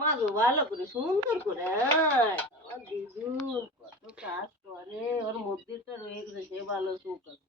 মাজো ভালো করে সুন্দর করে। হ্যাঁ, আমার দিদুন কত কাজ করে, ওর মধ্যেটা রয়ে গেছে, সে ভালো সুখ আছে।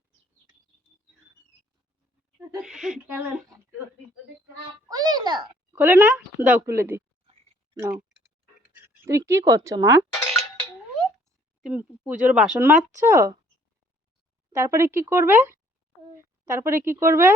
খুলে না, দাও খুলে দি। নাও, তুমি কি করছো মা? তুমি পুজোর বাসন মাজছো? তারপরে কি করবে? তারপরে কি করবে?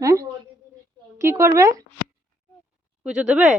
হ্যাঁ, কি করবে? পুজো দেবে?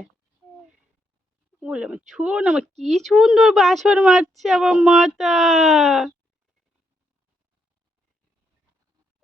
বলে আমার শোন, আমার কি সুন্দর বাসন মাজছে আমার মাতা।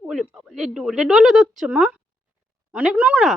বলে বাবা, ডোলে ডোলে দিচ্ছ মা, অনেক নোংরা।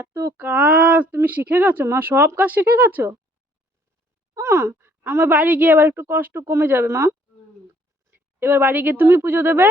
এত কাজ তুমি শিখে গেছো মা, সব কাজ শিখে গেছো। আমার বাড়ি গিয়ে এবার একটু কষ্ট কমে যাবে মা। এবার বাড়ি গিয়ে তুমি পুজো দেবে।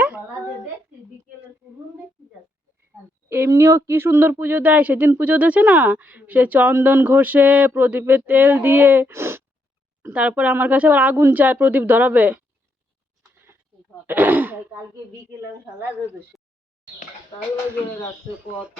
এমনিও কি সুন্দর পুজো দেয়, সেদিন পুজো দিয়েছে না, সে চন্দন ঘষে প্রদীপে তেল দিয়ে তারপরে আমার কাছে আবার আগুন চায় প্রদীপ ধরাবে। কালকে বিকেলে কত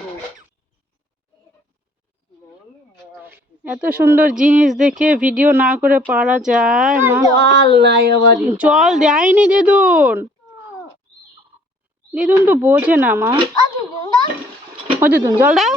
এত সুন্দর জিনিস দেখে ভিডিও না করে পারা যায় না। জল নাই আবার, জল দেয়নি দিদুন। দিদুন তো বোঝে না মা। ও দিদুন জল দাও।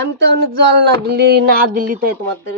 আমি তো অনেক জল না দিলি তাই তোমাদের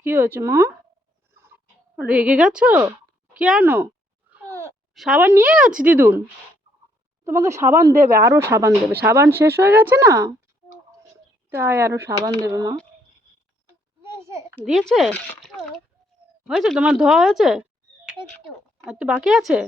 কি হয়েছে মা? রেগে গেছো কেন? সাবান নিয়ে গেছি দিদুন, তোমাকে সাবান দেবে, আরো সাবান দেবে। সাবান শেষ হয়ে গেছে না, তাই আরো সাবান দেবে মা। দিয়েছে? হয়েছে তোমার ধোয়া হয়েছে? একটু বাকি আছে,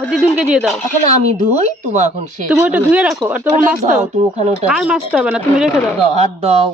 ও দিদুনকে দিয়ে দাও। এখন আমি ধুই, তোমার এখন শেষ। তুমি ওটা ধুয়ে রাখো, আর তোমার মাছতে হবে। তুমি ওখানে ওটা আর মাছতে হবে না, তুমি রেখে দাও। হাত দাও,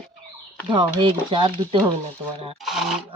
দাও হয়ে গেছে, আর দিতে হবে না তোমার।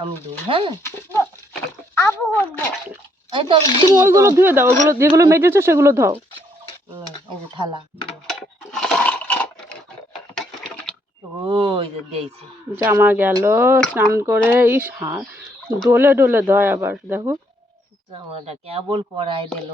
আমি ধুই। হ্যাঁ, তুমি ওইগুলো ধুয়ে দাও, ওগুলো যেগুলো মেজেছো সেগুলো দাও। এই যে থালা, ওই যে দিয়েছি। জামা গেল স্নান করে, ইস ডোলে ডোলে দেয় আবার, দেখো জামাটা কেবল পরাই দিল।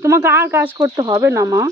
তোমাকে আর কাজ করতে হবে না মা,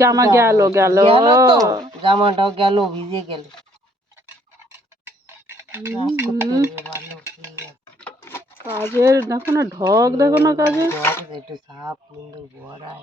জামা গেল গেল, জামাটাও গেল, ভিজে গেল। কাজের দেখো না ঢক, দেখো না কাজের। একটু সাপ সুন্দর বড়াই,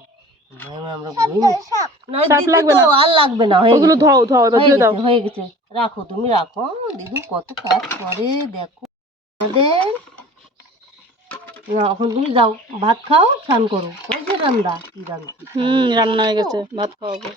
লাগবে না, ওগুলো ধোও ধোও, এবার দিয়ে দাও। হয়ে গেছে, রাখো তুমি রাখো। দিদি কত কাজ করে দেখো আমাদের। এখন তুমি যাও, ভাত খাও, স্নান করো। ওই যে রান্না, কি রান্না? রান্না হয়ে গেছে, ভাত খাওয়াবো।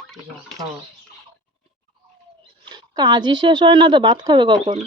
কাজই শেষ হয় না তো ভাত খাবে কখন?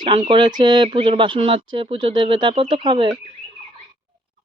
স্নান করেছে, পুজোর বাসন মাজছে, পুজো দেবে, তারপর তো খাবে।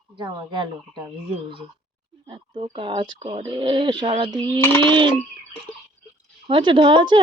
জামা গেল ওটা ভিজে ভিজে। এত কাজ করে সারাদিন। হয়েছে, ধোয়া আছে?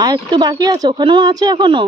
আর একটু বাকি আছে, ওখানেও আছে এখনো।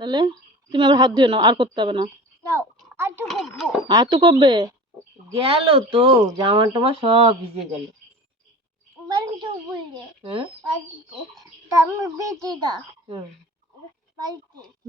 তাহলে তুমি আবার হাত ধুয়ে নাও, আর করতে হবে না। আর তো করবে। গেল তো জামা টামা সব ভিজে গেল।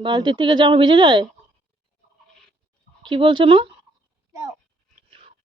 বালতির থেকে জামা ভিজে যায়? কি বলছো মা?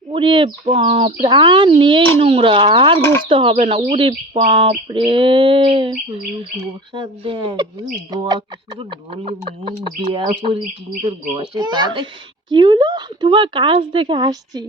ওরে বাপরে, আর নেই নোংরা, আর ঘষতে হবে না। ওরে বাপরে, ঘষা দেয় দোয়া শুধু ঢোলে মুখ দেয়া করি কিন্তু ঘষে। তাহলে কি হলো? তোমার কাজ দেখে হাসছি।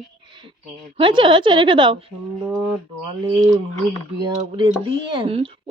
হয়েছে হয়েছে, রেখে দাও। সুন্দর ডলে মুখ বিয়া করে দিয়ে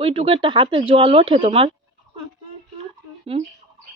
ওইটুকু একটা হাতে জল ওঠে তোমার?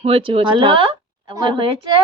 হয়েছে হয়েছে, হ্যালো, একবার হয়েছে।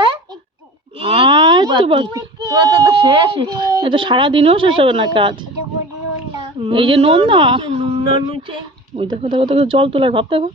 আর তো বাকি, এটা সারাদিনেও শেষ হবে না কাজ। এই যে নুন না, ওই দেখো দেখো দেখো, জল তোলার ভাব দেখো।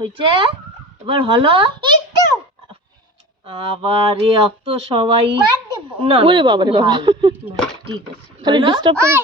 হয়েছে, এবার হলো। আবার এ তো সবাই না, ওরে বাবারে বাবা, ঠিক আছে, খালি ডিস্টার্ব করে।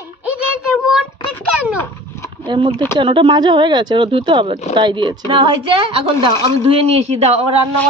এর মধ্যে কেন? ওটা মাজা হয়ে গেছে, ওটা ধুতে হবে, তাই দিয়েছে। না হয়েছে, এখন দাও, আমি ধুয়ে নিয়েছি, দাও। আমার রান্না